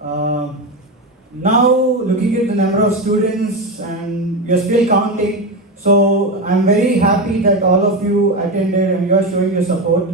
Uh, Now, looking at the number of students, and we are still counting, so I'm very happy that all of you attended and you are showing your support.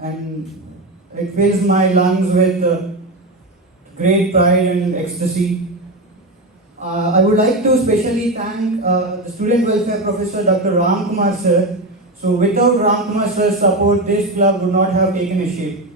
And it fills my lungs with great pride and ecstasy. I would like to specially thank the Student Welfare Professor Dr. Ram Kumar sir. So without Ram Kumar sir's support, this club would not have taken a shape.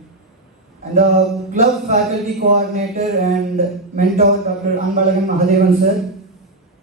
And the club faculty coordinator and mentor Dr. Anbalagan Mahadevan sir.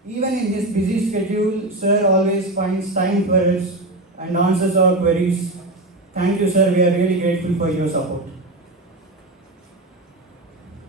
Even in his busy schedule, sir always finds time for us and answers our queries. Thank you, sir. We are really grateful for your support.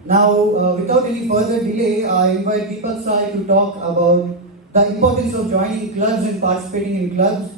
Now, without any further delay, I invite Deepak Sai to talk about the importance of joining clubs and participating in clubs.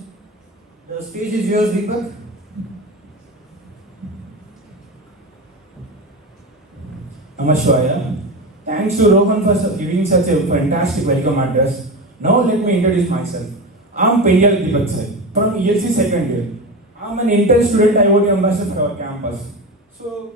The stage is yours, Deepak. Namaskar. Thanks to Rohan for giving such a fantastic welcome address. Now let me introduce myself. I'm Pendial Deepak Sai from ELC second year. I'm an intern student IoT ambassador for our campus. So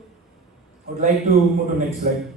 I would like to move to next slide.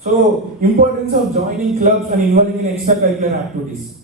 So importance of joining clubs and involving in extracurricular activities.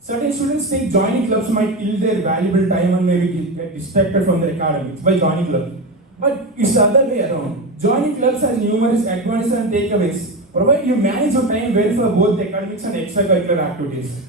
Certain students think joining clubs might kill their valuable time and maybe get distracted from their academics by joining clubs. But it's the other way around. Joining clubs has numerous advantages and takeaways, provided you manage your time well for both the academics and extracurricular activities.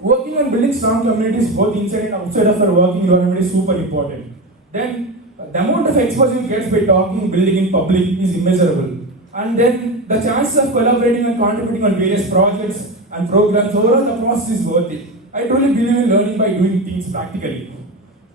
Working on building strong communities both inside and outside of our working environment is super important. Then the amount of exposure you get by talking, building in public is immeasurable. And then the chances of collaborating and contributing on various projects and programs, overall the process is worth it. I truly believe in learning by doing things practically.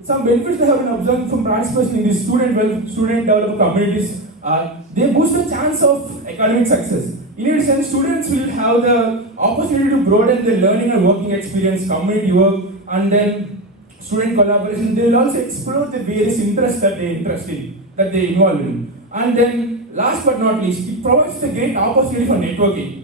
Some benefits that have been observed from participation in these student developed communities, they boost the chance of academic success. In addition, students will have the opportunity to broaden their learning and working experience, community work, and then student collaboration. They will also explore the various interests that they involve in. And then, last but not least, it provides a great opportunity for networking.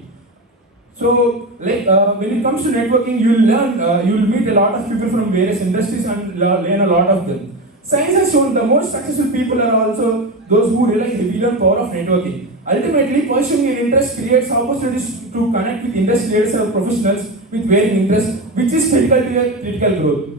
So, when it comes to networking, you will meet a lot of people from various industries and learn a lot of them. Science has shown the most successful people are also those who rely heavily on power of networking. Ultimately, pursuing your interest creates opportunities to connect with industry leaders or professionals with varying interests, which is critical to your critical growth.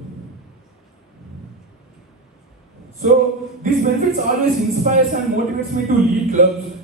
So, these benefits always inspires and motivates me to lead clubs.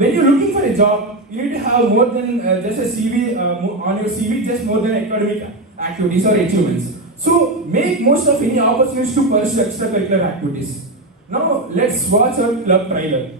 When you're looking for a job, you need to have more than just a CV on your CV, just more than academic activities or achievements. So, make most of any opportunities to pursue extracurricular activities. Now, let's watch our club trailer.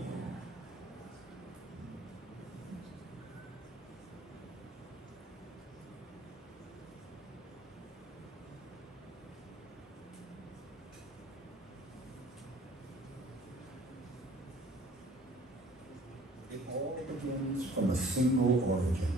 It all begins from a single origin,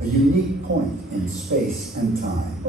a unique point in space and time.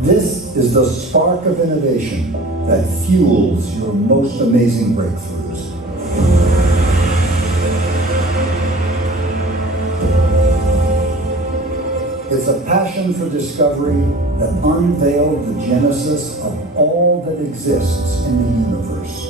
This is the spark of innovation that fuels your most amazing breakthroughs. It's a passion for discovery that unveiled the genesis of all that exists in the universe.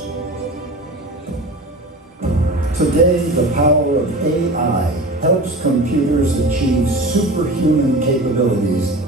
Today, the power of AI helps computers achieve superhuman capabilities.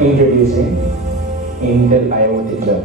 Introducing Intel IoT chip.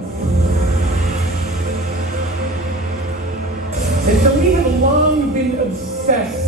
And so we have long been obsessed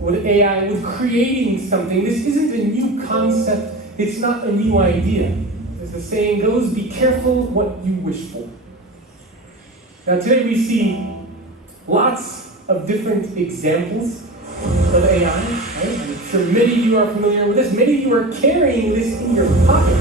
with AI, with creating something. This isn't a new concept. It's not a new idea. As the saying goes, be careful what you wish for. Now today we see lots of different examples of AI. Right? I'm sure many of you are familiar with this. Many of you are carrying this in your pocket.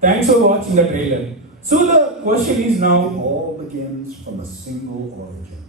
Thanks for watching the trailer. So the question is It now, all begins from a single origin.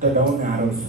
the down arrows.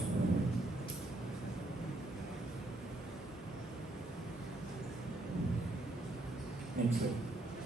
Next slide.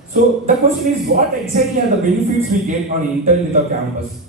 So the question is, what exactly are the benefits we get on Intel with our campus?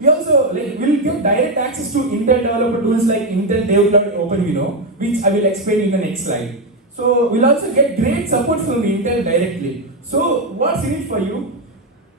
We also will get direct access to Intel developer tools like Intel DevCloud OpenVino, which I will explain in the next slide. So we'll also get great support from Intel directly. So what's in it for you?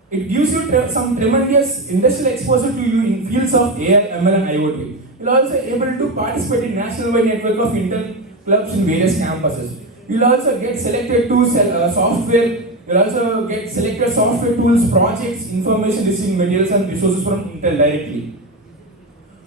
It gives you some tremendous industrial exposure to you in fields of AI, ML and IoT. You'll also able to participate in national-wide network of Intel clubs in various campuses. You'll also get selected to software. You'll also get selected software tools, projects, information receiving materials and resources from Intel directly.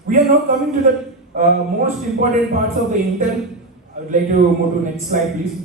We are now coming to the most important parts of the Intel. I would like to move to next slide, please.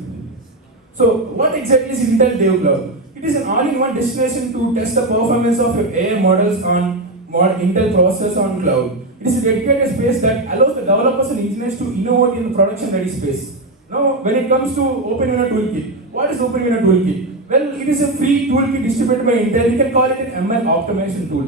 So, what exactly is Intel DevCloud? It is an all-in-one destination to test the performance of your AI models on Intel processors on cloud. It is a dedicated space that allows the developers and engineers to innovate in production-ready space. Now, when it comes to OpenVino Toolkit, what is OpenVino Toolkit? Well, it is a free toolkit distributed by Intel. You can call it an ML optimization tool.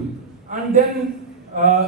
And then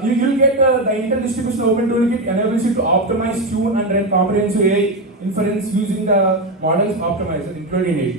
you will get the Intel distribution open toolkit enables you to optimize, tune, and run comprehensive AI inference using the models optimizer included in it.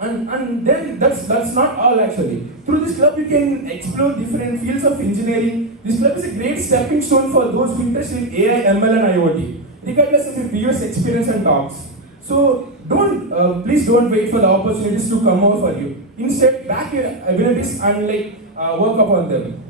And then that's not all actually. Through this club, you can explore different fields of engineering. This club is a great stepping stone for those who are interested in AI, ML, and IoT, regardless of your previous experience and talks. So please don't wait for the opportunities to come over for you. Instead, back your abilities and work upon them.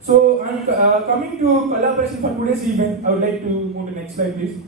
So, and coming to collaboration for today's event, I would like to move to next slide, please.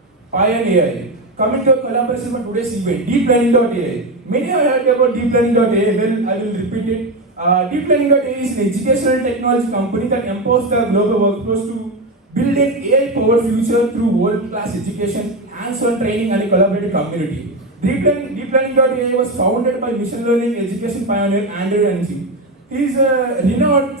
AI. Coming to collaboration for today's event, DeepLearning.AI. Many have heard about DeepLearning.AI. Well, I will repeat it. DeepLearning.AI is an educational technology company that empowers the global workforce to build an AI-powered future through world-class education, hands-on training, and a collaborative community. DeepLearning.AI was founded by machine learning education pioneer Andrew Ng. He is a renowned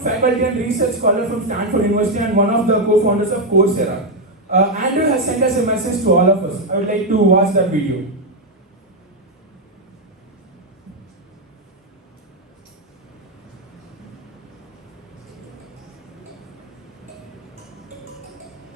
faculty and research scholar from Stanford University and one of the co-founders of Coursera. Andrew has sent us a message to all of us. I would like to watch that video.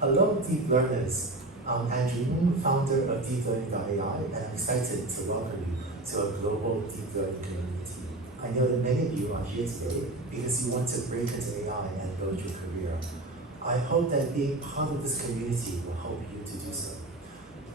Hello, deep learners. I'm Andrew Moon, founder of DeepLearning.AI, and I'm excited to welcome you to a global deep learning community. I know that many of you are here today because you want to break into AI and build your career. I hope that being part of this community will help you to do so.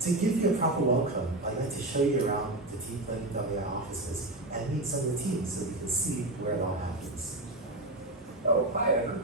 To give you a proper welcome, I'd like to show you around the DeepLearning.AI offices and meet some of the teams so we can see where it all happens. Oh, hi, Andrew.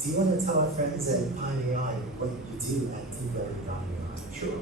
Do you want to tell our friends at Pine.AI what you do at DeepLearning.AI? Sure.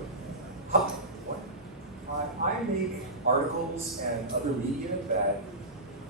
Hi. What? I make articles and other media that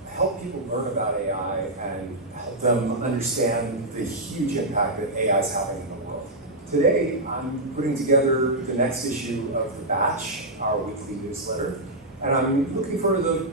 help people learn about AI and help them understand the huge impact that AI is having in the world. Today, I'm putting together the next issue of The Batch, our weekly newsletter, and I'm looking for the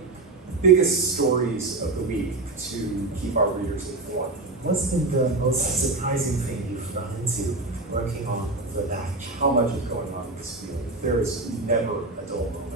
biggest stories of the week to keep our readers informed. What's been the most surprising thing you've run into working on The Batch? How much is going on in this field? There is never a dull moment.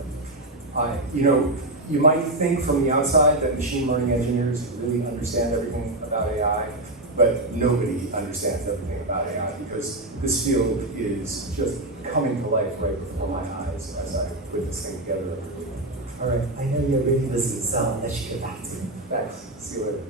You might think from the outside that machine learning engineers really understand everything about AI, but nobody understands everything about AI because this field is just coming to life right before my eyes as I put this thing together every week. All right, I know you're really busy, so I'll let you get back to it. Thanks. See you later.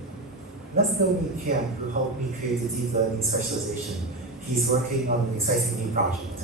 Let's go meet Kian, who helped me create the deep learning specialization. He's working on an exciting new project.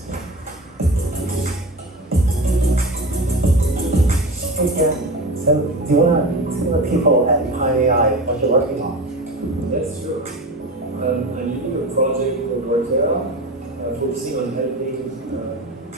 Hey Kian, so do you want to tell the people at Pine.AI what you're working on? Yes, sure. I'm leading a project called Workera, focusing on helping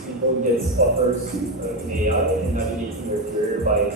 people get offers in AI and navigating their career by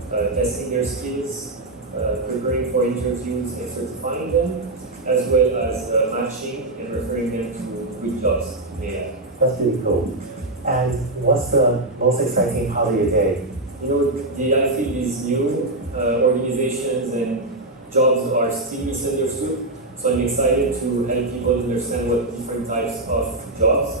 testing their skills, preparing for interviews and certifying them, as well as matching and referring them to good jobs in AI. That's really cool. And what's the most exciting part of your day? The AI field is new, organizations and jobs are still misunderstood, so I'm excited to help people understand what different types of jobs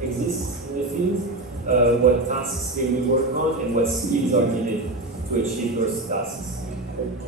exist in the field, what tasks they will work on, and what skills are needed to achieve those tasks.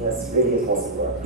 That's really awesome work.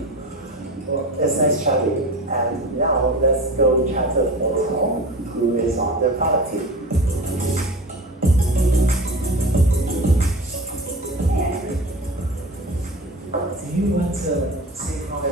Well, it's nice chatting. And now let's go chat with Paul, who is on the product team. Do you want to say hi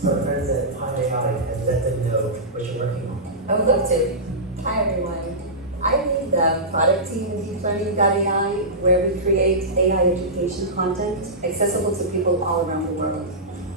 to our friends at AI and let them know what you're working on? I would love to. Hi everyone. I lead the product team in DeepLearning.AI, where we create AI education content accessible to people all around the world.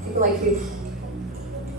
People like you.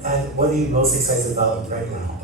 And what are you most excited about right now?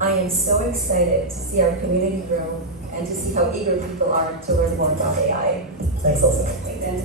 I am so excited to see our community grow and to see how eager people are to learn more about AI. Thanks, Elsa. Thanks, Anne.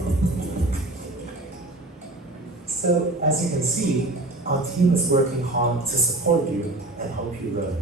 So, as you can see, our team is working hard to support you and help you learn.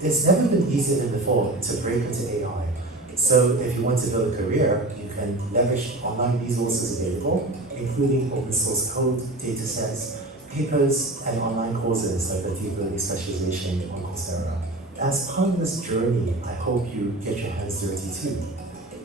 It's never been easier than before to break into AI. So, if you want to build a career, you can leverage online resources available, including open source code, datasets, papers, and online courses like the Deep Learning specialization on Coursera. As part of this journey, I hope you get your hands dirty too.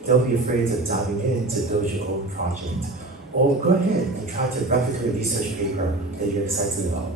Don't be afraid of diving in to build your own project. Or go ahead and try to replicate a research paper that you're excited about.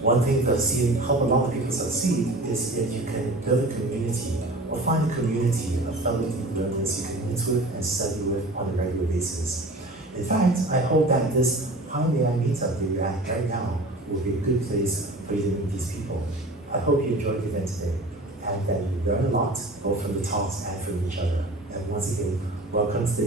One thing that I've seen help a lot of people succeed is if you can build a community or find a community of fellow deep learners you can meet with and study with on a regular basis. In fact, I hope that this Pioneer meetup that you're at right now will be a good place for you to meet these people. I hope you enjoyed the event today and that you learn a lot, both from the talks and from each other. And once again, welcome to the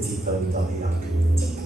DeepLearning.AI community.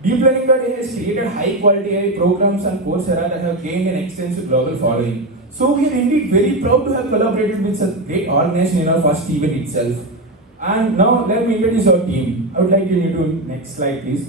DeepLearning.AI has created high-quality AI programs and Coursera that have gained an extensive global following. So we are indeed very proud to have collaborated with such great organization in our first event itself. And now let me introduce our team. I would like you to next slide, please.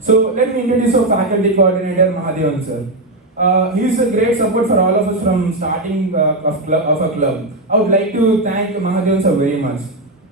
So let me introduce our faculty coordinator, Mahadevan sir. He is a great support for all of us from starting of a club. I would like to thank Mahadevan sir very much.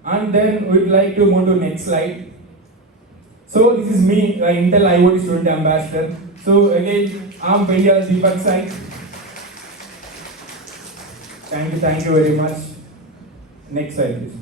And then we would like to move to next slide. So this is me, Intel IoT student ambassador. So again, I'm Vidya Deepak side. Thank you very much. Next slide, please.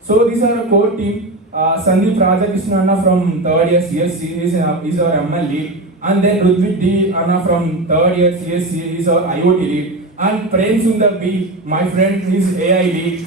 So these are our core team. Sandeep Rajakrishna Anna from third year CSC is our ML lead, and then Rutvik D Anna from third year CSC is our IoT lead, and Prem Sundar B, my friend, is AI lead.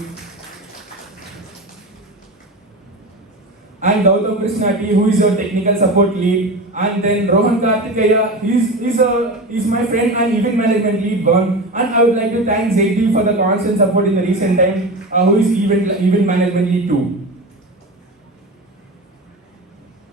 And Gautam Krishna T, who is our technical support lead, and then Rohan Kartikeya, he's my friend and event management lead one. And I would like to thank Zeddy for the constant support in the recent time, who is event management lead too.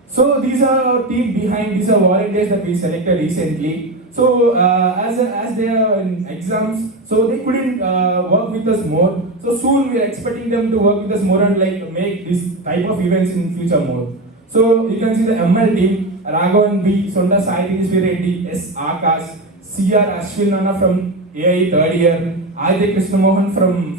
So these are our team behind. These are volunteers that we selected recently. So as they are in exams, so they couldn't work with us more. So soon we are expecting them to work with us more and make this type of events in future more. So you can see the ML team: Raghavan B, Sonda Sai Reddy, S Akash, CR Ashwin Anna from AI third year, Ajay Krishnamohan from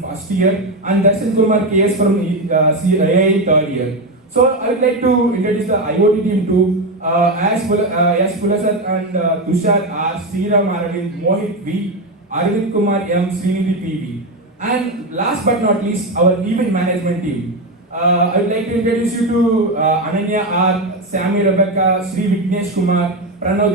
first year, and Darshan Kumar KS from AI third year. So I would like to introduce the IoT team too. As Pulasat and Tushar R, Sriram Aravind, Mohit V, Arvind Kumar M, Srinidhi PV. And last but not least, our event management team. I would like to introduce you to Ananya R, Sammy Rebecca, Sri Vignesh Kumar, Pranav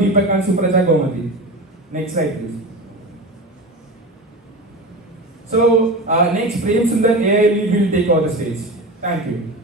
Deepak and Supraja Gomati. Next slide, please. So next, Prem Sundar AI lead will take over the stage. Thank you.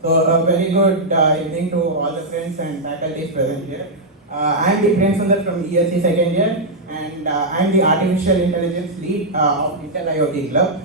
So a very good evening to all the friends and faculty present here. I am Prem Sundar from ESC second year, and I am the Artificial Intelligence lead of Intel IoT Club.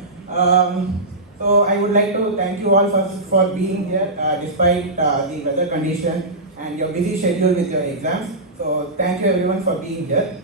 So I would like to thank you all for being here despite the weather condition and your busy schedule with your exams. So thank you everyone for being here.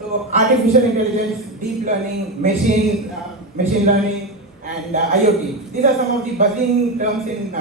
So artificial intelligence, deep learning, machine learning, and IoT. These are some of the buzzing terms in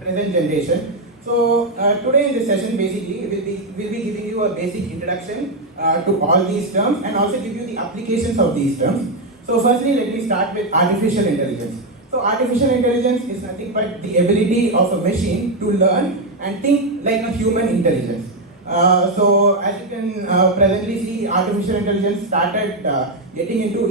present generation. So today in this session, basically, we'll be giving you a basic introduction to all these terms and also give you the applications of these terms. So firstly, let me start with artificial intelligence. So So artificial intelligence is nothing but the ability of a machine to learn and think like a human intelligence. So as you can presently see, artificial intelligence started getting into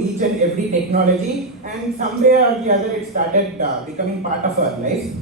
each and every technology, and somewhere or the other it started becoming part of our lives.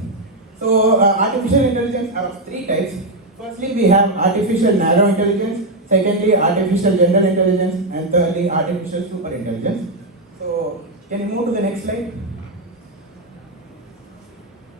So artificial intelligence are of three types. Firstly, we have artificial narrow intelligence. Secondly, artificial general intelligence, and thirdly, artificial super intelligence. So can you move to the next slide?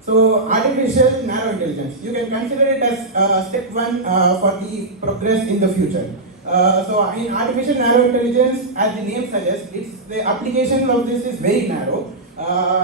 So artificial narrow intelligence, you can consider it as step one for the progress in the future. So in artificial narrow intelligence, as the name suggests, the application of this is very narrow.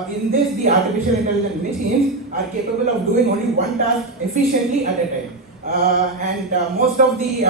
In this, the artificial intelligence machines are capable of doing only one task efficiently at a time. And most of the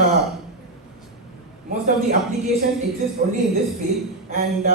applications exist only in this field, and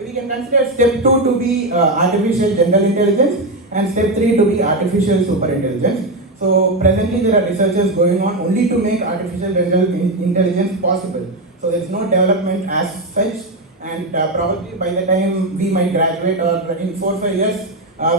we can consider step 2 to be artificial general intelligence and step 3 to be artificial super intelligence. So presently there are researchers going on only to make artificial general intelligence possible. So there is no development as such, and probably by the time we might graduate or in 4 or 5 years,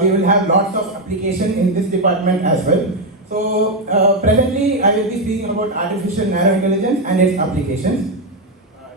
we will have lots of application in this department as well. So presently I will be speaking about artificial narrow intelligence and its applications.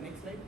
Next slide.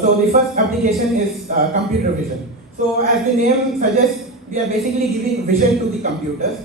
So the first application is computer vision. So as the name suggests, we are basically giving vision to the computers.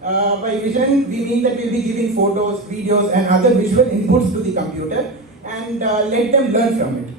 By vision, we mean that we will be giving photos, videos and other visual inputs to the computer and let them learn from it.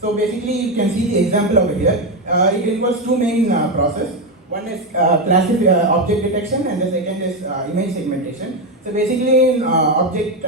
So basically you can see the example over here. It involves two main processes. One is object detection and the second is image segmentation. So basically in object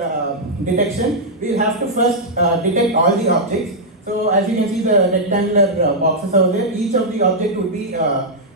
detection, we will have to first detect all the objects. So as you can see the rectangular boxes over there, each of the object would be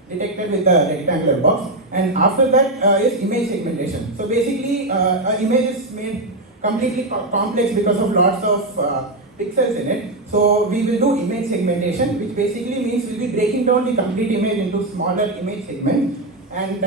detected with a rectangular box, and after that is image segmentation. So basically image is made completely complex because of lots of pixels in it. So we will do image segmentation, which basically means we'll be breaking down the complete image into smaller image segments, and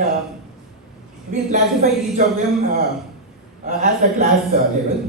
we'll classify each of them as a class level.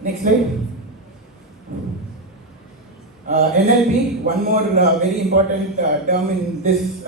Next slide. NLP, one more very important term in this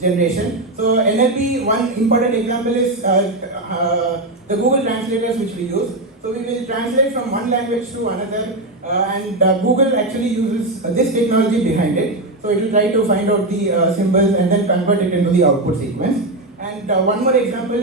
generation. So NLP, one important example is the Google translators which we use. So we will translate from one language to another, and Google actually uses this technology behind it. So it will try to find out the symbols and then convert it into the output sequence. And one more example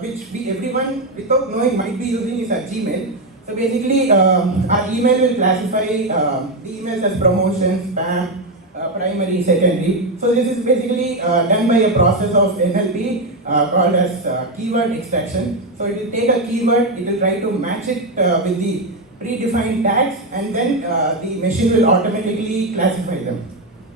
which everyone without knowing might be using is our Gmail. So basically our email will classify the emails as promotion, spam, primary, secondary. So this is basically done by a process of NLP called as keyword extraction. So it will take a keyword, it will try to match it with the predefined tags, and then the machine will automatically classify them.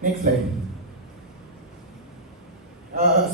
Next slide.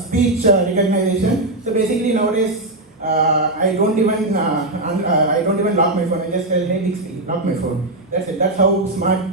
Speech recognition. So basically nowadays I don't even lock my phone. I just tell, hey Bixby, lock my phone. That's it. That's how smart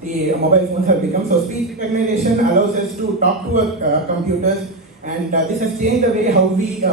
the mobile phones have become. So speech recognition allows us to talk to our computers, and this has changed the way how we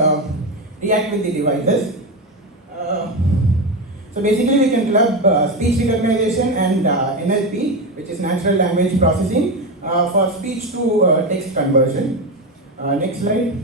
react with the devices. So basically we can club speech recognition and NLP, which is natural language processing, for speech to text conversion. Next slide.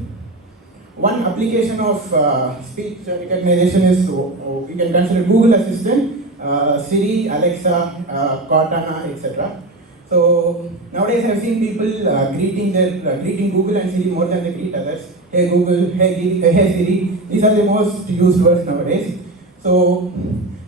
One application of speech recognition is we can consider Google Assistant, Siri, Alexa, Cortana, etc. So nowadays I've seen people greeting Google and Siri more than they greet others. Hey Google, hey Siri. These are the most used words nowadays. So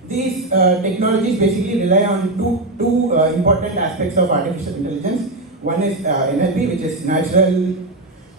these technologies basically rely on two important aspects of artificial intelligence. One is NLP, which is natural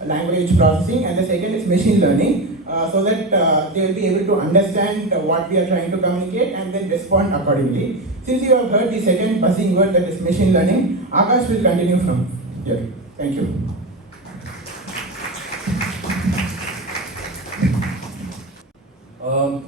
language processing, and the second is machine learning, so that they will be able to understand what we are trying to communicate and then respond accordingly. Since you have heard the second buzzing word, that is machine learning, Akash will continue from here. Thank you.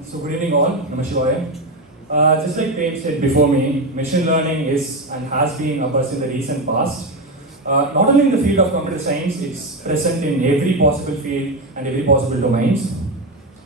So good evening all, Namah. Just like Prem said before me, machine learning is and has been a buzz in the recent past. Not only in the field of computer science, it's present in every possible field and every possible domains.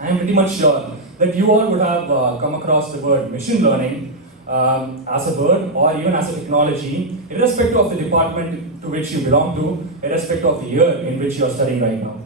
I am pretty much sure that you all would have come across the word machine learning as a word or even as a technology, irrespective of the department to which you belong to, irrespective of the year in which you are studying right now.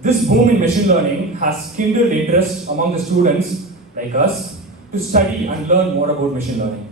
This boom in machine learning has kindled interest among the students like us to study and learn more about machine learning.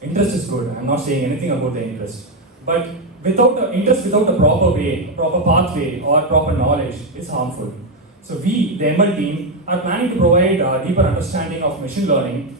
Interest is good, I'm not saying anything about the interest. But without the interest, without a proper way, proper pathway or proper knowledge, it's harmful. So we, the ML team, are planning to provide a deeper understanding of machine learning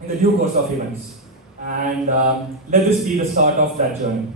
in the due course of events. And let this be the start of that journey.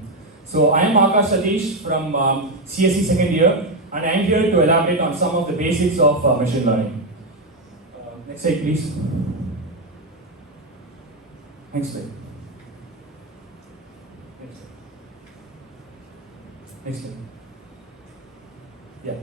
So I am Akash Satish from CSE second year, and I am here to elaborate on some of the basics of machine learning. Next slide, please. Next slide. Next slide. Yeah.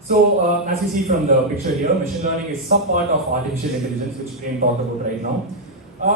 So, as you see from the picture here, machine learning is sub-part of artificial intelligence, which Prem talked about right now.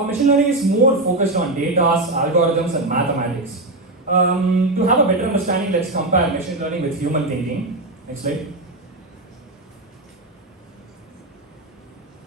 Machine learning is more focused on data, algorithms, and mathematics. To have a better understanding, let's compare machine learning with human thinking. Next slide.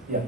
Yeah.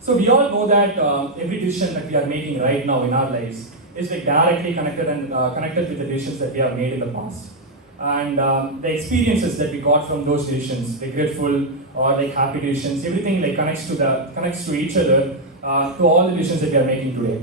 So we all know that every decision that we are making right now in our lives is like directly connected and connected with the decisions that we have made in the past. And the experiences that we got from those decisions, regretful or like happy decisions, everything like connects to each other to all the decisions that we are making today.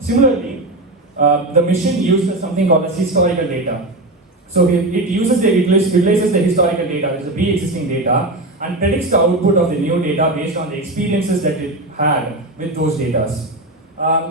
Similarly, the machine uses something called as historical data. So it utilizes the historical data, there's the pre-existing data, and predicts the output of the new data based on the experiences that it had with those data.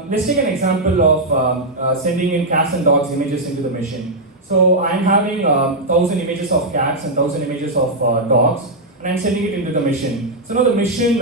Let's take an example of sending in cats and dogs images into the machine. So I'm having 1,000 images of cats and 1,000 images of dogs, and I'm sending it into the machine. So now the machine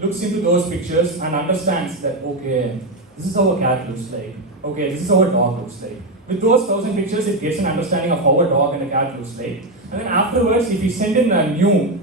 looks into those pictures and understands that, okay, this is how a cat looks like. Okay, this is how a dog looks like. With those 1,000 pictures, it gets an understanding of how a dog and a cat looks like. And then afterwards, if you send in a new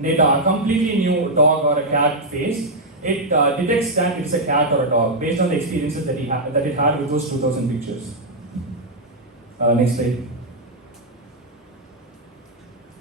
data, a completely new dog or a cat face, it detects that it's a cat or a dog based on the experiences that it had with those 2,000 pictures. Next slide.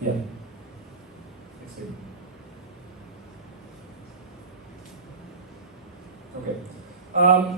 Yeah. Next slide. Okay.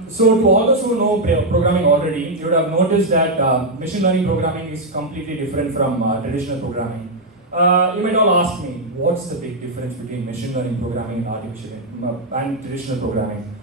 So to all those who know programming already, you would have noticed that machine learning programming is completely different from traditional programming. You might all ask me, what's the big difference between machine learning programming and traditional programming?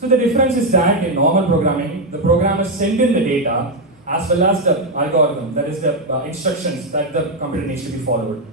So the difference is that in normal programming, the programmers send in the data as well as the algorithm, that is the instructions that the computer needs to be followed.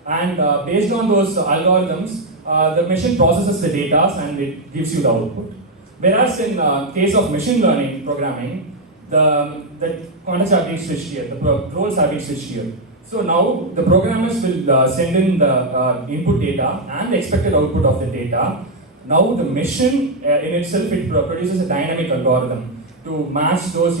And based on those algorithms, the machine processes the data and it gives you the output. Whereas in case of machine learning programming, the contexts have been switched here, the roles have been switched here. So now the programmers will send in the input data and the expected output of the data. Now the machine in itself, it produces a dynamic algorithm to match those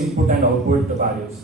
input and output values.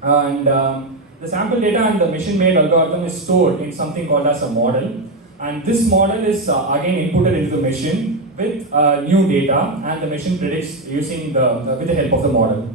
And the sample data and the machine-made algorithm is stored in something called as a model. And this model is again inputted into the machine with new data, and the machine predicts using with the help of the model.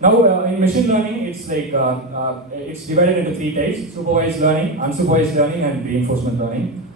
Now in machine learning, it's like it's divided into three types: supervised learning, unsupervised learning, and reinforcement learning.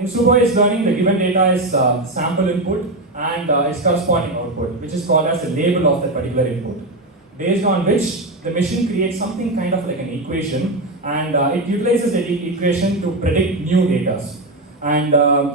In supervised learning, the given data is sample input and its corresponding output, which is called as the label of that particular input, based on which the machine creates something kind of like an equation, and it utilizes the equation to predict new data. And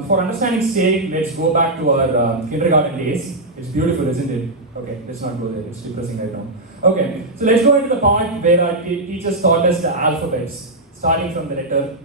for understanding's sake, let's go back to our kindergarten days. It's beautiful, isn't it? Okay, let's not go there, it's depressing right now. Okay, so let's go into the part where our teachers taught us the alphabets, starting from the letter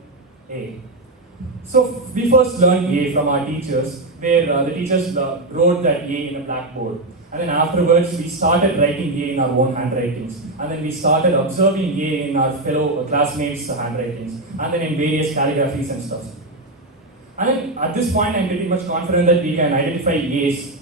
A. So we first learned A from our teachers, where the teachers wrote that A in a blackboard. And then afterwards, we started writing A in our own handwritings. And then we started observing A in our fellow classmates' handwritings. And then in various calligraphies and stuff. And then at this point, I'm pretty much confident that we can identify A's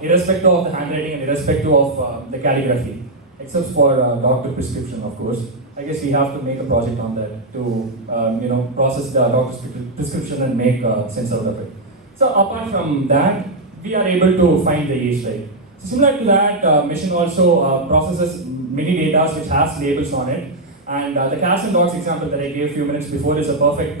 irrespective of the handwriting and irrespective of the calligraphy. Except for doctor prescription, of course. I guess we have to make a project on that to process the doctor's prescription and make sense out of it. So apart from that, we are able to find the A's right. So similar to that, machine also processes many data which has labels on it. And the cats and dogs example that I gave a few minutes before is a perfect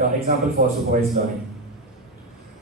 example for supervised learning.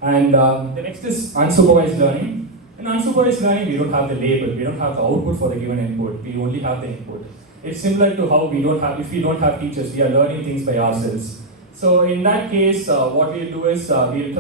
And the next is unsupervised learning. In unsupervised learning, we don't have the label, we don't have the output for the given input, we only have the input. It's similar to how if we don't have teachers, we are learning things by ourselves. So in that case, what we'll do is we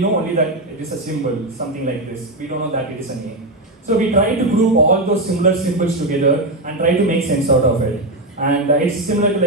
know only that it is a symbol, something like this. We don't know that it is a name. So we try to group all those similar symbols together and try to make sense out of it. And it's similar to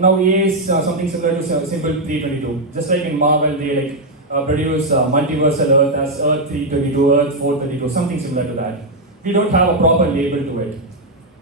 now A is something similar to symbol 322. Just like in Marvel, they produce multiversal Earth as Earth 322, Earth 432, something similar to that. We don't have a proper label to it.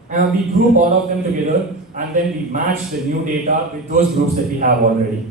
And we group all of them together and then we match the new data with those groups that we have already.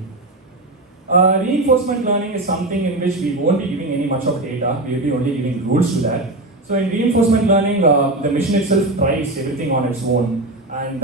Reinforcement learning is something in which we won't be giving any much of data, we will be only giving rules to that. So in reinforcement learning, the machine itself tries everything on its own, and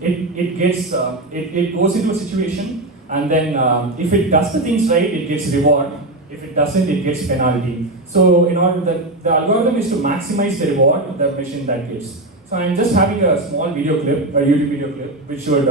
it goes into a situation, and then if it does the things right, it gets reward. If it doesn't, it gets penalty. So in order the algorithm is to maximize the reward the machine that gets. So I'm just having a small video clip, a YouTube video clip, which would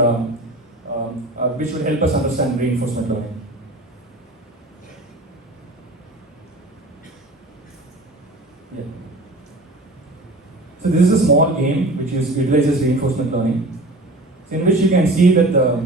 help us understand reinforcement learning. Yeah. So this is a small game which utilizes reinforcement learning, so in which you can see that the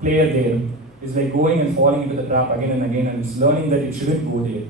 player there is like going and falling into the trap again and again, and it's learning that it shouldn't go there.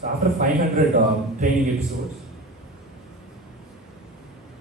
So after 500 training episodes,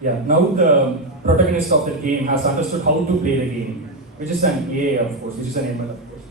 now the protagonist of the game has understood how to play the game, which is an AI, of course, which is an ML, of course.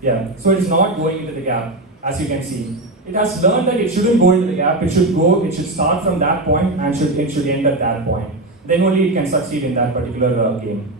Yeah, so it's not going into the gap, as you can see. It has learned that it shouldn't go into the gap, it should start from that point and it should end at that point. Then only it can succeed in that particular game.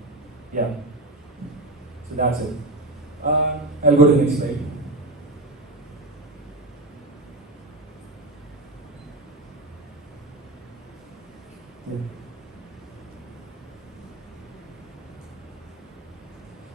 Yeah. So that's it. I'll go to the next slide.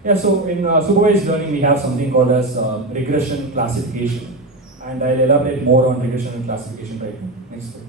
Yeah, so in supervised learning, we have something called as regression classification. And I'll elaborate more on regression and classification right now. Next slide.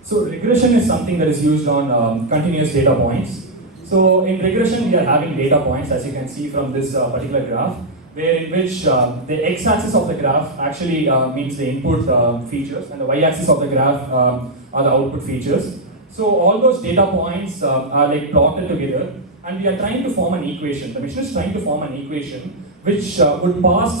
So regression is something that is used on continuous data points. So in regression, we are having data points, as you can see from this particular graph, where in which the x-axis of the graph actually means the input features, and the y-axis of the graph are the output features. So all those data points are like plotted together, and we are trying to form an equation. The machine is trying to form an equation which would pass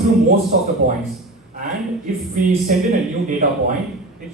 through most of the points. And if we send in a new data point, it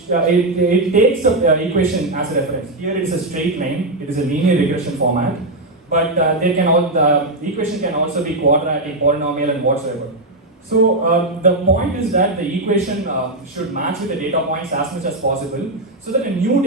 takes the equation as a reference. Here it is a straight line, it is a linear regression format, but the equation can also be quadratic, polynomial, and whatsoever. So the point is that the equation should match with the data points as much as possible, so that when a new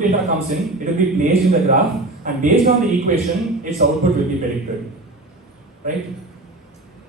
data comes in, it will be placed in the graph, and based on the equation, its output will be predicted, right?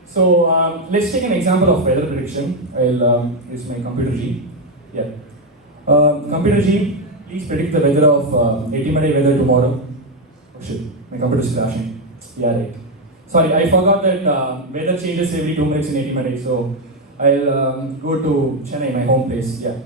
So let's take an example of weather prediction. I'll use my computer G. Yeah. Computer G, please predict the weather of Etimade weather tomorrow. Oh shit, my computer is crashing. Yeah, right. Sorry, I forgot that weather changes every 2 minutes in Etimade, so I'll go to Chennai, my home place. Yeah.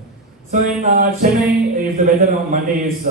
So in Chennai, if the weather on Monday is,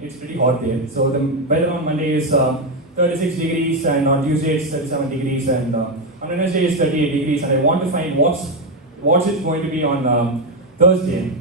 it's pretty hot there. So the weather on Monday is 36 degrees, and on Tuesday it's 37 degrees, and on Wednesday it's 38 degrees, and I want to find what's it going to be on Thursday.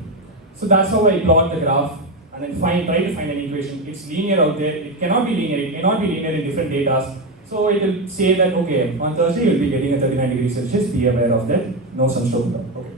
So that's how I plot the graph, and then try to find an equation. It's linear out there. It cannot be linear. It cannot be linear in different data. So it will say that, okay, on Thursday you'll be getting a 39 degrees Celsius. Be aware of that. No sunstroke. Okay.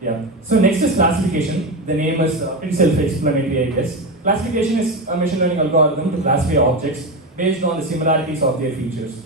Yeah. So next is classification. The name is pretty self-explanatory, I guess. Classification is a machine learning algorithm to classify objects based on the similarities of their features.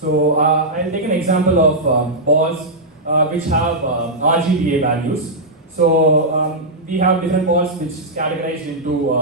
So I'll take an example of balls which have RGBA values. So we have different balls which is categorized into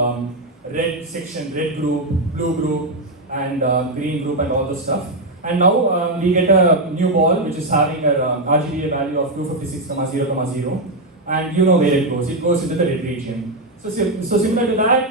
red section, red group, blue group, and green group, and all this stuff. And now we get a new ball which is having a RGBA value of 256,0,0, and you know where it goes. It goes into the red region. So similar to that,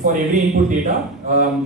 for every input data,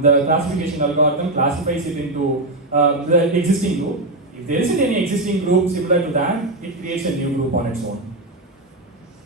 the classification algorithm classifies it into the existing group. If there isn't any existing group similar to that, it creates a new group on its own.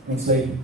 Next slide.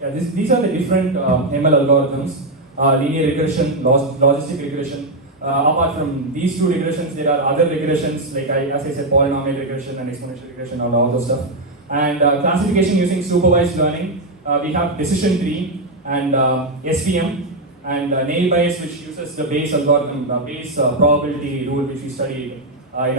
Yeah, these are the different ML algorithms. linear regression, logistic regression. Apart from these two regressions, there are other regressions like as I said, polynomial regression and exponential regression and all those stuff. And classification using supervised learning, we have decision tree and SVM and nail bias, which uses the Bayes algorithm, Bayes probability rule, which we studied in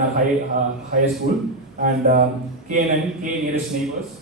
our higher school, and KNN, K nearest neighbors,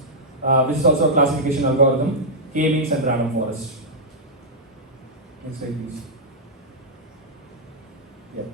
which is also a classification algorithm, K-means and random forest. Next slide, please. Yeah.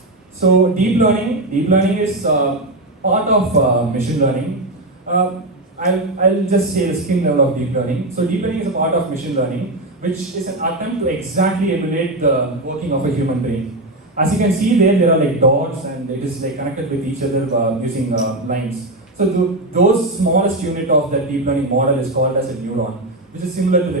So deep learning is part of machine learning. I'll just say the skin level of deep learning. So deep learning is a part of machine learning, which is an attempt to exactly emulate the working of a human brain. As you can see there are like dots, and it is like connected with each other using lines. So those smallest unit of the deep learning model is called as a neuron, which is similar to the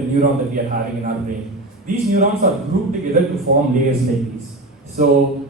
neuron that we are having in our brain. These neurons are grouped together to form layers like these. So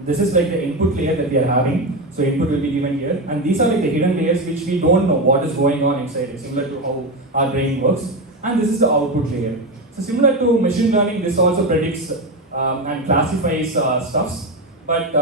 this is like the input layer that we are having. So input will be given here, and these are like the hidden layers which we don't know what is going on inside it, similar to how our brain works. And this is the output layer. So similar to machine learning, this also predicts and classifies stuffs. But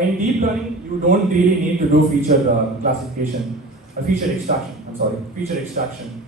in deep learning, you don't really need to do feature classification, feature extraction.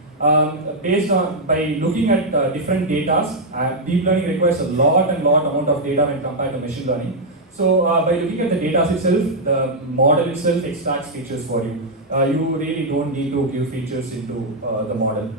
Based on by looking at different data, deep learning requires a lot amount of data when compared to machine learning. So by looking at the data itself, the model itself extracts features for you. You really don't need to give features into the model.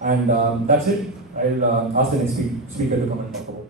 And that's it. I'll ask the next speaker to come and talk about.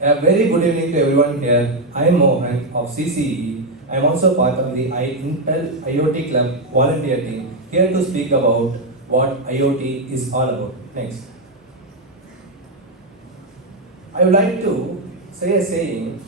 A very good evening to everyone here. I am Mohan of CCE. I am also part of the Intel IoT Club volunteer team, here to speak about what IoT is all about. Next. I would like to say a saying,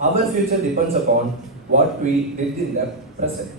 our future depends upon what we did in the present.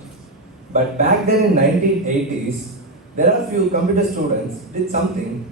But back then in 1980s, there are few computer students did something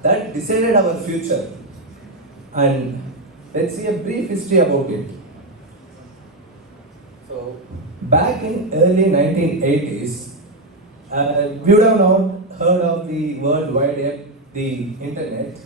that decided our future. And let's see a brief history about it. So, back in early 1980s, we would have not heard of the World Wide Web, the internet.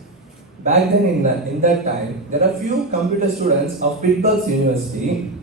Back then in that time, there are few computer students of Pittsburgh University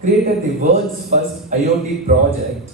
created the world's first IoT project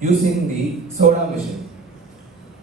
using the soda machine.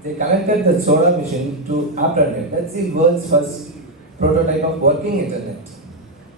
They connected the soda machine to AppNet. That's the world's first prototype of working internet.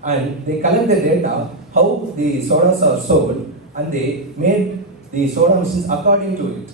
And they collect the data, how the sodas are sold, and they made the soda machines according to it.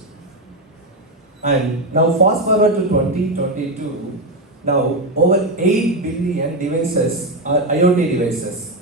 And now fast forward to 2022, now over 8 billion devices are IoT devices.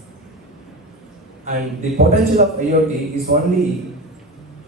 And the potential of IoT is only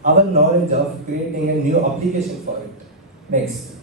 our knowledge of creating a new application for it. Next.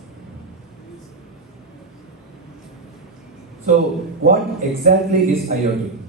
So what exactly is IoT?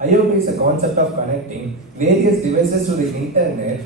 IoT is a concept of connecting various devices to the internet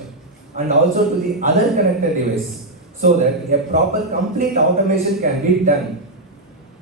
and also to the other connected device, so that a proper complete automation can be done.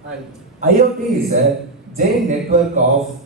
And IoT is a giant network of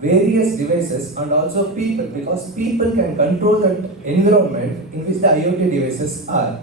various devices and also people, because people can control the environment in which the IoT devices are.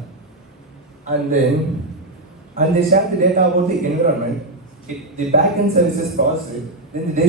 And they share the data about the environment. The backend services process it, then the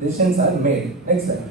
decisions are made. Next slide.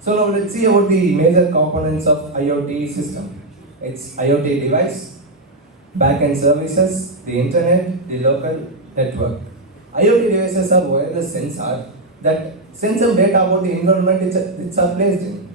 So now let's see about the major components of IoT system. It's IoT device, backend services, the internet, the local network. IoT devices are wireless sensor that send some data about the environment it's placed in.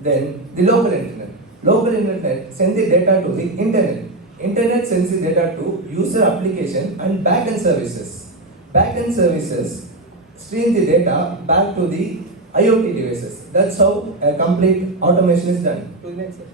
Then the local internet. Local internet sends the data to the internet. Internet sends the data to user application and backend services. Backend services stream the data back to the IoT devices. That's how a complete automation is done. To the next slide.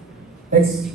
Next.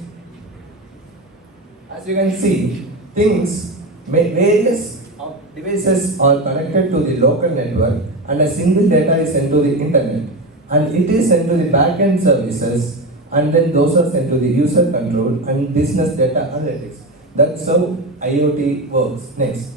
As you can see, various devices are connected to the local network, and a single data is sent to the internet, and it is sent to the backend services, and then those are sent to the user control and business data analytics. That's how IoT works. Next.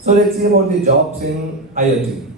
So let's see about the jobs in IoT.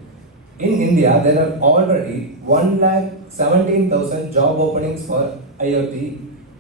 In India, there are already 1,17,000 job openings for IoT,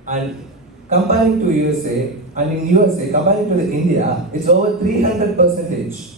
and Comparing to USA, and in USA, comparing to the India, it's over 300%.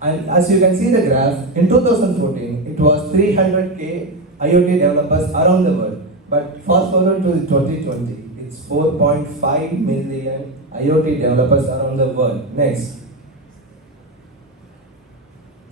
And as you can see the graph, in 2014, it was 300K IoT developers around the world. But fast forward to 2020, it's 4.5 million IoT developers around the world. Next.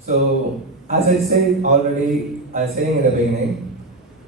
So, as I said already, I was saying in the beginning,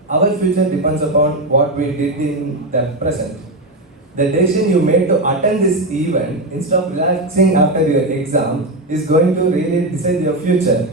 our future depends upon what we did in the present. The decision you made to attend this event instead of relaxing after your exam is going to really decide your future.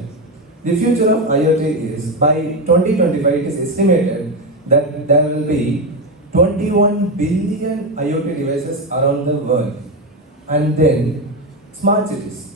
The future of IoT is by 2025 it is estimated that there will be 21 billion IoT devices around the world. And then smart cities.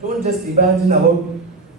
Don't just imagine about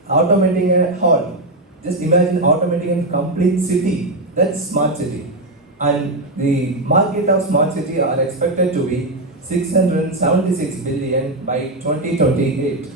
automating a hall. Just imagine automating a complete city. That's smart city. And the market of smart city are expected to be 676 billion by 2028.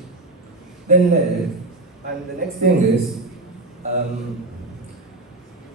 Then, and the next thing is,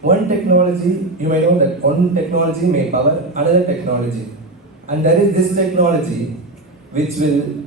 one technology, you may know that one technology may power another technology. And there is this technology which will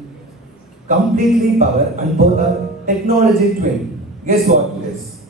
completely power, and both are technology twin. Guess what it is?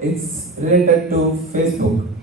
It's related to Facebook.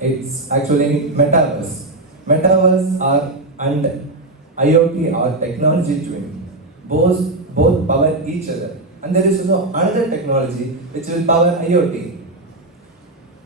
It's actually metaverse. Metaverse are and IoT are technology twin. Both power each other. And there is also another technology which will power IoT.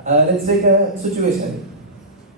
Let's take a situation.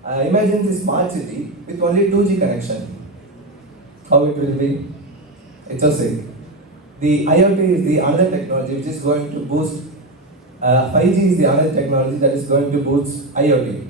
Imagine this smart city with only 2G connection. How it will be? It's a sick. The IoT is the other technology which is going to boost 5G is the other technology that is going to boost IoT.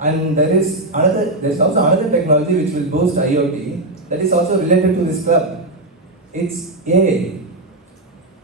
And there's also another technology which will boost IoT that is also related to this club. It's AI.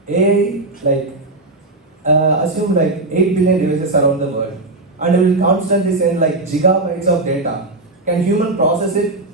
AI, assume 8 billion devices around the world, and it will constantly send gigabytes of data. Can human process it?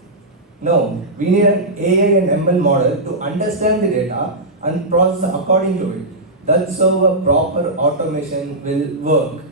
No. We need an AI and ML model to understand the data and process according to it. That's how a proper automation will work.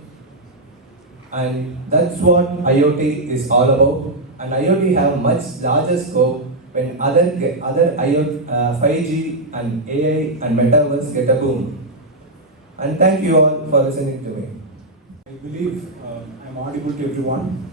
And that's what IoT is all about. And IoT have much larger scope when other IoT, 5G and AI and metaverse get a boom. And thank you all for listening to me. I believe I'm audible to everyone.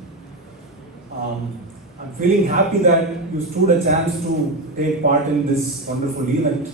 I'm feeling happy that you stood a chance to take part in this wonderful event.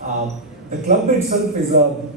The club itself is a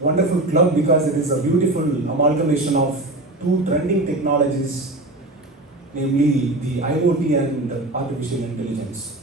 wonderful club because it is a beautiful amalgamation of two trending technologies, namely the IoT and artificial intelligence.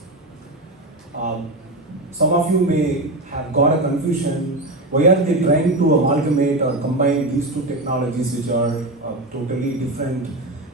Some of you may have got a confusion. Why are they trying to amalgamate or combine these two technologies which are totally different,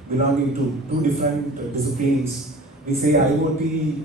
belonging to two different disciplines? We say IoT,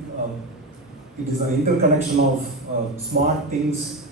it is an interconnection of smart things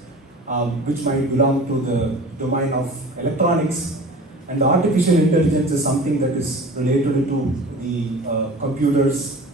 which might belong to the domain of electronics, and artificial intelligence is something that is related to the computers.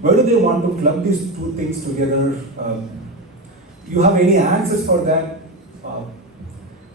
Where do they want to club these two things together? Do you have any answers for that?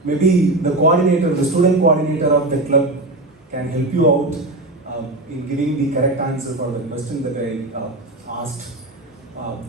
Maybe the student coordinator of the club can help you out in giving the correct answer for the question that I asked.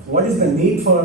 What is the need for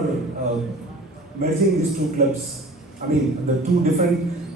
merging these two clubs? I mean, the two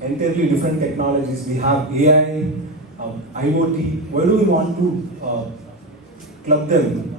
entirely different technologies. We have AI, IoT. Where do we want to club them?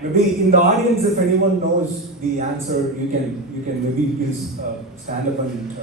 Maybe in the audience, if anyone knows the answer, you can maybe please stand up and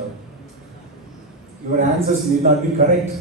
your answers need not be correct.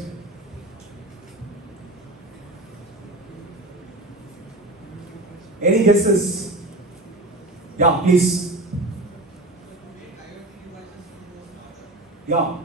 Any guesses? Yeah, please. Yeah.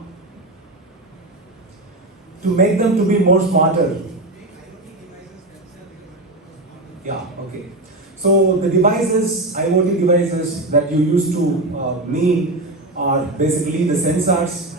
To make them to be more smarter. Yeah, okay. So the devices, IoT devices that you used to mean are basically the sensors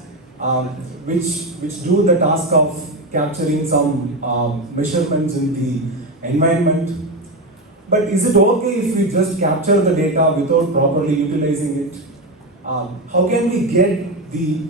which do the task of capturing some measurements in the environment. But is it okay if we just capture the data without properly utilizing it? How can we get the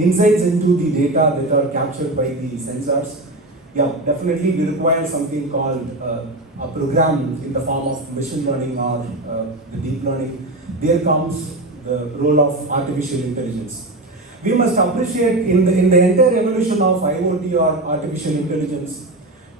insights into the data that are captured by the sensors, yeah, definitely we require something called a program in the form of machine learning or the deep learning. There comes the role of artificial intelligence. We must appreciate in the entire evolution of IoT or artificial intelligence,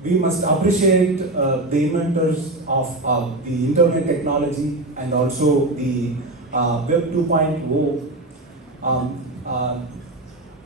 we must appreciate the inventors of the internet technology and also the Web 2.0.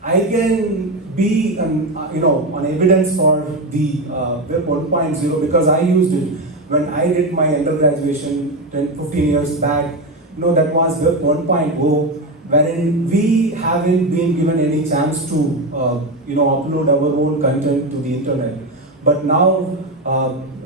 I can be an evidence for the Web 1.0 because I used it when I did my undergraduation 10-15 years back. That was Web 1.0, wherein we haven't been given any chance to upload our own content to the internet. But now,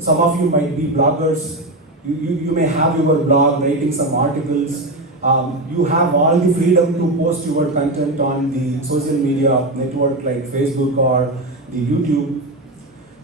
some of you might be bloggers. You may have your blog, writing some articles. You have all the freedom to post your content on the social media network like Facebook or the YouTube.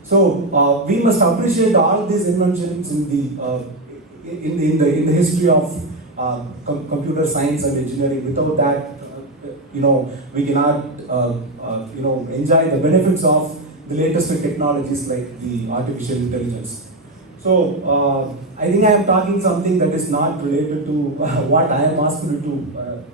So we must appreciate all these inventions in the history of computer science and engineering. Without that, we cannot enjoy the benefits of the latest technologies like the artificial intelligence. So I think I am talking something that is not related to what I am asked to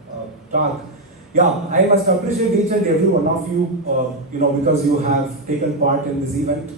talk. Yeah, I must appreciate each and every one of you, because you have taken part in this event.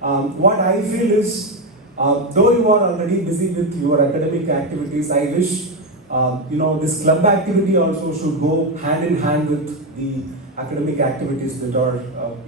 What I feel is, though you are already busy with your academic activities, I wish this club activity also should go hand in hand with the academic activities that are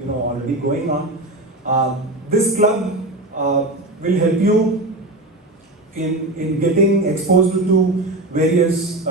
already going on. This club will help you in getting exposed to various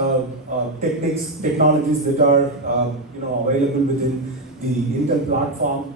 technologies that are available within the Intel platform.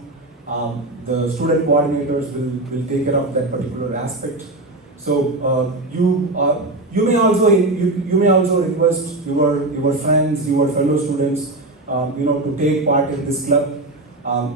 The student coordinators will take care of that particular aspect. So you may also request your friends, your fellow students, to take part in this club.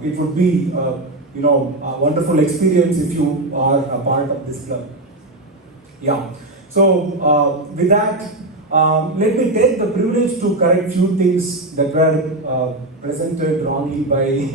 It would be a wonderful experience if you are a part of this club. Yeah. So with that, let me take the privilege to correct few things that were presented wrongly by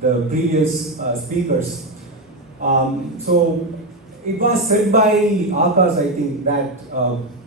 the previous speakers. So it was said by Akash, I think, that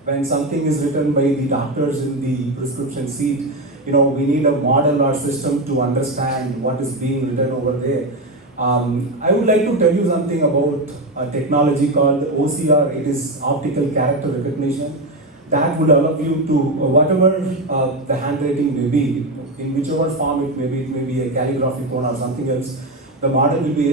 when something is written by the doctors in the prescription sheet, we need a model or system to understand what is being written over there. I would like to tell you something about a technology called OCR. It is optical character recognition. That would allow you to, whatever the handwriting may be, in whichever form it may be a calligraphic one or something else, the model will be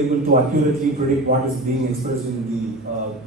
able to accurately predict what is being expressed in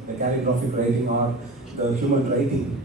the calligraphic writing or the human writing.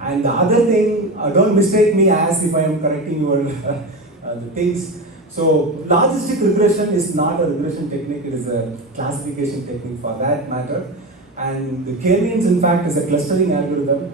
And the other thing, don't mistake me as if I am correcting your the things. So logistic regression is not a regression technique, it is a classification technique for that matter. And the K-means, in fact, is a clustering algorithm.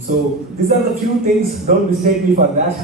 So these are the few things, don't mistake me for that.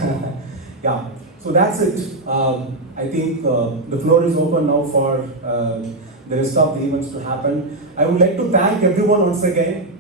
Yeah, so that's it. I think the floor is open now for the rest of the events to happen. I would like to thank everyone once again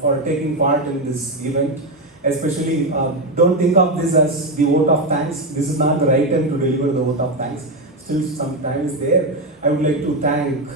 for taking part in this event. Especially, don't think of this as the vote of thanks. This is not the right time to deliver the vote of thanks. Still some time is there. I would like to thank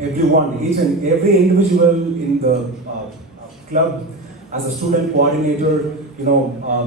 everyone, each and every individual in the club as a student coordinator,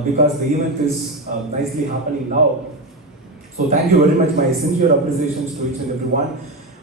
because the event is nicely happening now. So thank you very much, my sincere appreciations to each and everyone.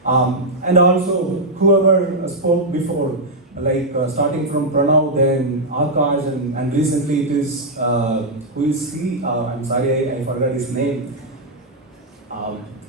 And also, whoever spoke before, like starting from Pranav, then Akash, and recently it is, who is he? I'm sorry, I forgot his name.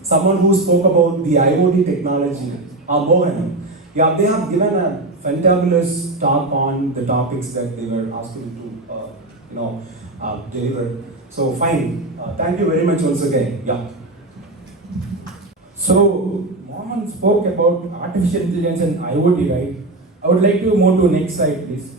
Someone who spoke about the IoT technology, Mohan. Yeah, they have given a fantabulous talk on the topics that they were asked to deliver. So fine, thank you very much once again. Yeah. So Mohan spoke about artificial intelligence and IoT, right? I would like to move to next slide, please.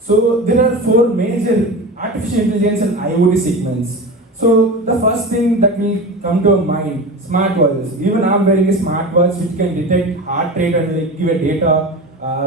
So there are four major artificial intelligence and IoT segments. So the first thing that will come to our mind, smartwatches. Even I'm wearing a smartwatch which can detect heart rate and give a data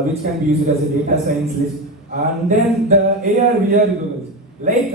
which can be used as a data science list. and then the AR VR goggles. Like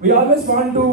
we always want to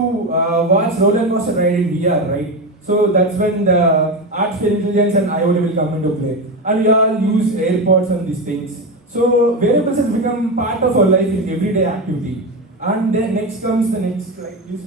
watch roller coaster ride in VR, right? So that's when the artificial intelligence and IoT will come into play. And we all use AirPods and these things. So wearables has become part of our life in everyday activity. And then next comes the next slide, please.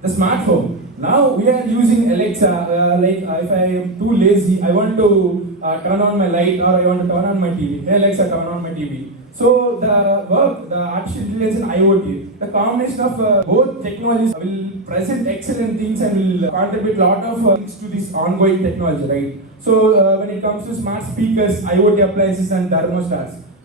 The smartphone. Now we are using Alexa. If I am too lazy, I want to turn on my light or I want to turn on my TV. Hey Alexa, turn on my TV. So the artificial intelligence and IoT, the combination of both technologies will present excellent things and will contribute a lot of things to this ongoing technology, right? So when it comes to smart speakers, IoT appliances and thermostats.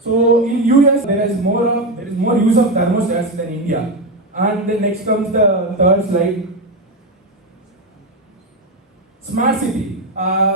So in US there is more use of thermostats than India. And then next comes the third slide. Smart city.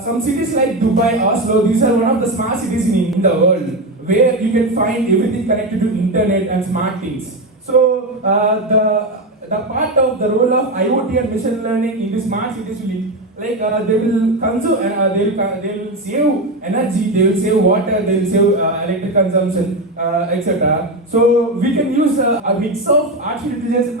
Some cities like Dubai, Oslo, these are one of the smart cities in the world where you can find everything connected to internet and smart things. So the part of the role of IoT and machine learning in the smart cities will they will consume, they will save energy, they will save water, they will save electric consumption, etc. So we can use a mix of artificial intelligence and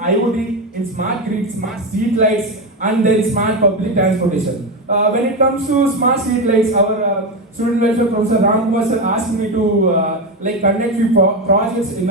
IoT in smart grids, smart street lights, and then smart public transportation. When it comes to smart street lights, our student welfare professor Ram Kumar sir asked me to conduct few projects through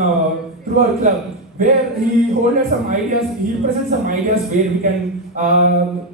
our club, where he holded some ideas, he presents some ideas where we can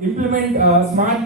implement smart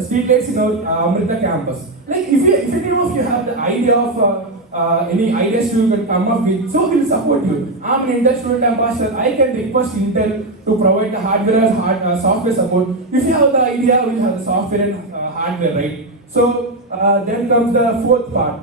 streetlights in our Amrita campus. Like if any of you have the idea of any ideas you can come up with, so we'll support you. I'm an Intel student ambassador. I can request Intel to provide the hardware and software support. If you have the idea, we'll have the software and hardware, right? So then comes the fourth part.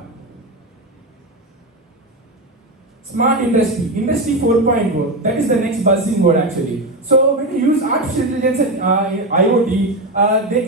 Smart industry, industry 4.0, that is the next buzzing word actually. So when you use artificial intelligence and IoT, they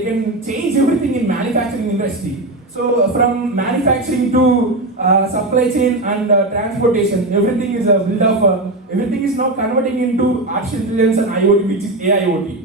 can change everything in manufacturing industry. So from manufacturing to supply chain and transportation, everything is a build of everything is now converting into artificial intelligence and IoT, which is AIoT.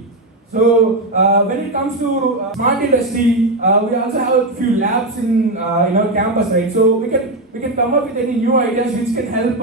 So when it comes to smart industry, we also have a few labs in our campus, right? So we can come up with any new ideas which can help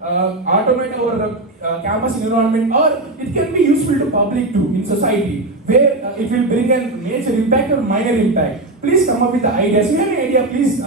automate our campus environment, or it can be useful to public too in society, where it will bring a major impact or minor impact. Please come up with the ideas. If you have any idea, please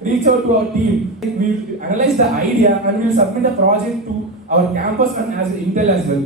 reach out to our team. We'll analyze the idea and we'll submit the project to our campus and as Intel as well.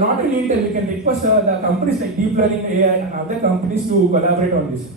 Not only Intel, we can request the companies like DeepLearning.AI and other companies to collaborate on this.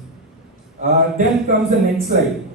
Then comes the next slide.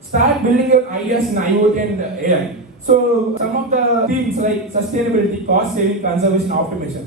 Start building your ideas in IoT and AI. So some of the themes like sustainability, cost saving, conservation, optimization.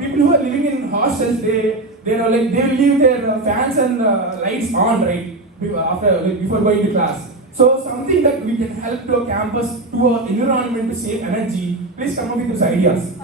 People who are living in hostels, they will leave their fans and lights on, right, before going to class. So something that we can help to a campus, to our environment to save energy. Please come up with those ideas.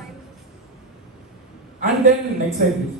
And then next slide, please.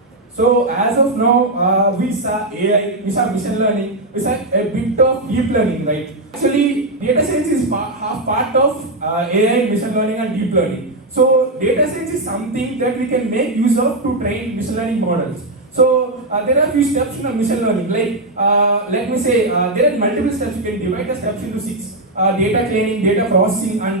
So as of now, we saw AI, we saw machine learning, we saw a bit of deep learning, right? Actually, data science is half part of AI, machine learning and deep learning. So data science is something that we can make use of to train machine learning models. So there are a few steps in machine learning. Let me say there are multiple steps. You can divide the steps into 6. Data cleaning, data processing, and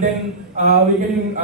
then we can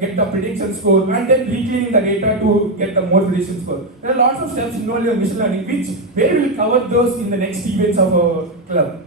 get the prediction score, and then recleaning the data to get the more prediction score. There are lots of steps involved in machine learning, where we will cover those in the next events of our club.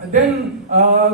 And then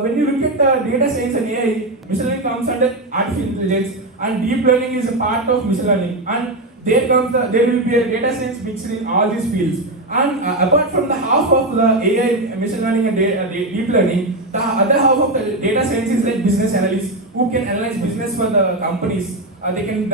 when you look at the data science and AI, machine learning comes under artificial intelligence, and deep learning is a part of machine learning. And there will be a data science mixed in all these fields. And apart from the half of the AI, machine learning and deep learning, the other half of the data science is like business analysts who can analyze business for the companies. They can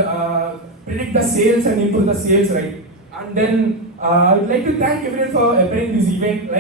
predict the sales and improve the sales, right? And then I would like to thank everyone for appearing this event.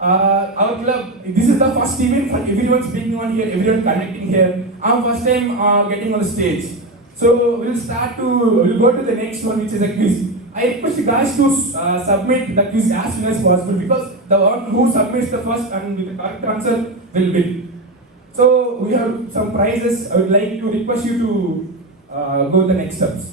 Our club, this is the first event for everyone speaking on here, everyone connecting here. I'm first time getting on the stage. So we'll go to the next one, which is a quiz. I request you guys to submit the quiz as soon as possible, because the one who submits the first and with the correct answer will win. So we have some prizes. I would like to request you to go to the next steps.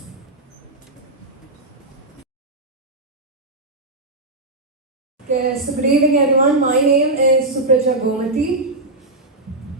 Okay, so good evening everyone. My name is Supraja Gomati.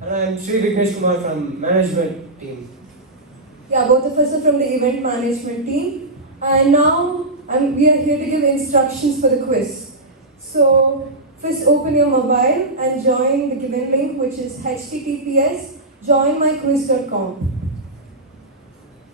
And I'm Sri Vignesh Kumar from management team. Yeah, both of us are from the event management team. And now we are here to give instructions for the quiz. So first open your mobile and join the given link, which is https://joinmyquiz.com.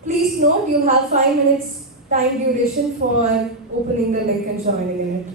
Please note you'll have 5 minutes time duration for opening the link and joining in it.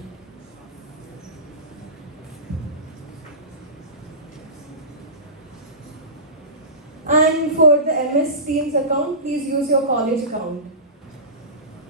And for the MS Teams account, please use your college account.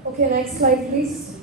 Okay, next slide please.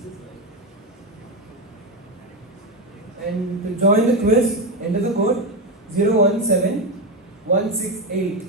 And to join the quiz, enter the code 017168.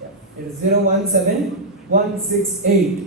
Yeah, it is 017168.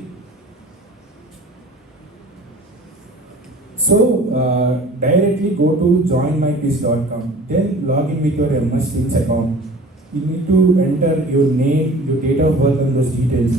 So directly go to joinmyquiz.com, then log in with your MS Teams account. You need to enter your name, your date of birth and those details.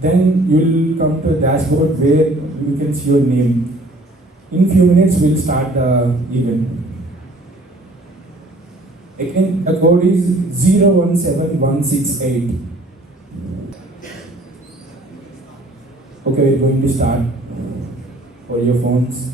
Then you will come to a dashboard where you can see your name. In few minutes we'll start the event. Again, the code is 017168. Okay, we're going to start. For your phones.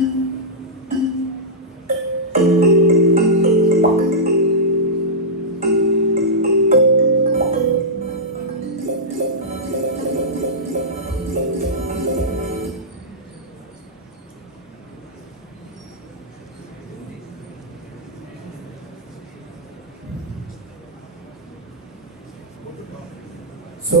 So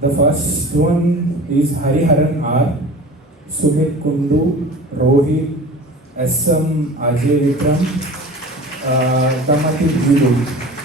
the first one is Hariharan R, Sumit Kundu, Rohit, SM Ajay Vikram, Damati Guru.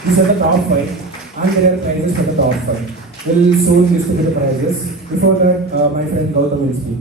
These are the top 5 and there are prizes for the top 5. We'll soon distribute the prizes. Before that, my friend Gautam will speak.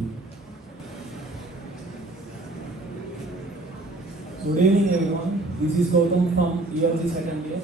Good evening everyone. This is Gautam from ELG second year.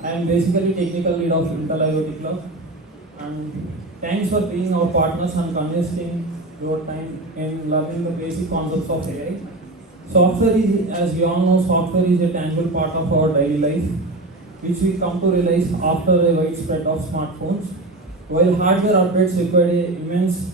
I am basically technical lead of Intel IoT Club, and thanks for being our partners and investing your time in learning the basic concepts of AI. Software is, as we all know, software is a tangible part of our daily life, which we come to realize after a widespread of smartphones. While hardware updates require immense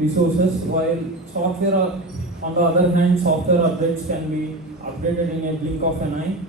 resources, while software, on the other hand, software updates can be updated in a blink of an eye.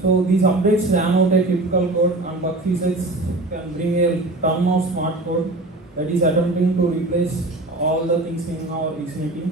So these updates ran out a typical code, and bug fixes can bring a ton of smart code that is attempting to replace all the things in our vicinity.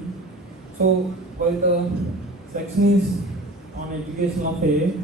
So while the section is on education of AI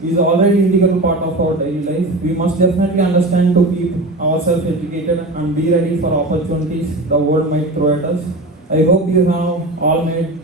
is already integral part of our daily life, we must definitely understand to keep ourselves educated and be ready for opportunities the world might throw at us. I hope you have all made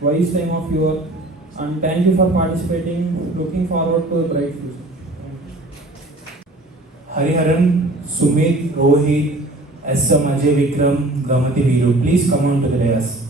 wise time of your, and thank you for participating. Looking forward to a bright future. Hariharan, Sumit, Rohit, SM Ajay Vikram, Gamati Viru. Please come on to the dais.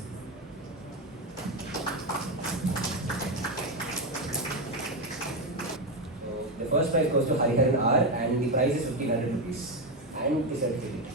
So the first prize goes to Hariharan R, and the prize is 1500 rupees and the certificate.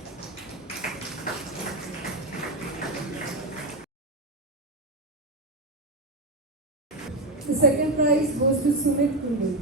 The second prize goes to Sumit Kundu.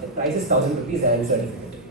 The prize is 1000 rupees and certificate.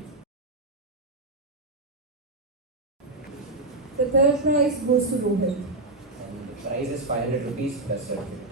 The third prize goes to Rohit. And the prize is 500 rupees plus certificate.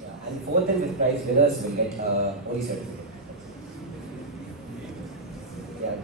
Yeah, and fourth and fifth prize winners will get only certificate. Yeah,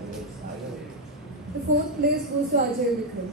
The fourth place goes to Ajay Vikram.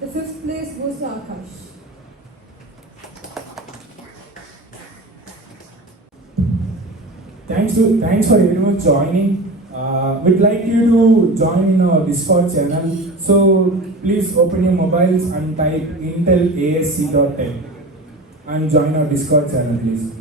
The fifth place goes to Akash. Thanks for everyone joining. We'd like you to join in our Discord channel. So please open your mobiles and type intelasc.tech and join our Discord channel, please.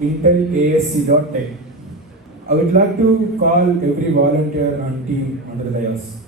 intelasc.tech. I would like to call every volunteer and team under the dais.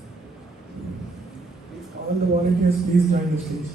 all the volunteers, please join the stage.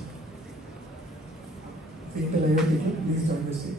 Intel IoT Club, please join the stage.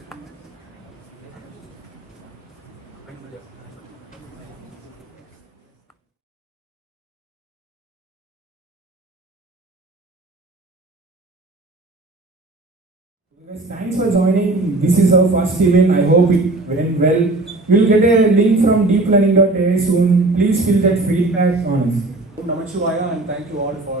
Guys, thanks for joining. This is our first event. I hope it went well. We'll get a link from DeepLearning.AI soon. Please fill that feedback on us. Namachivaya, and thank you all for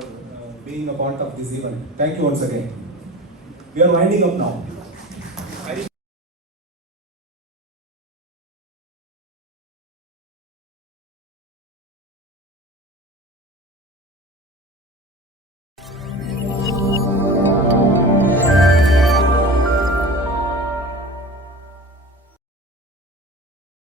being a part of this event. Thank you once again. We are winding up now.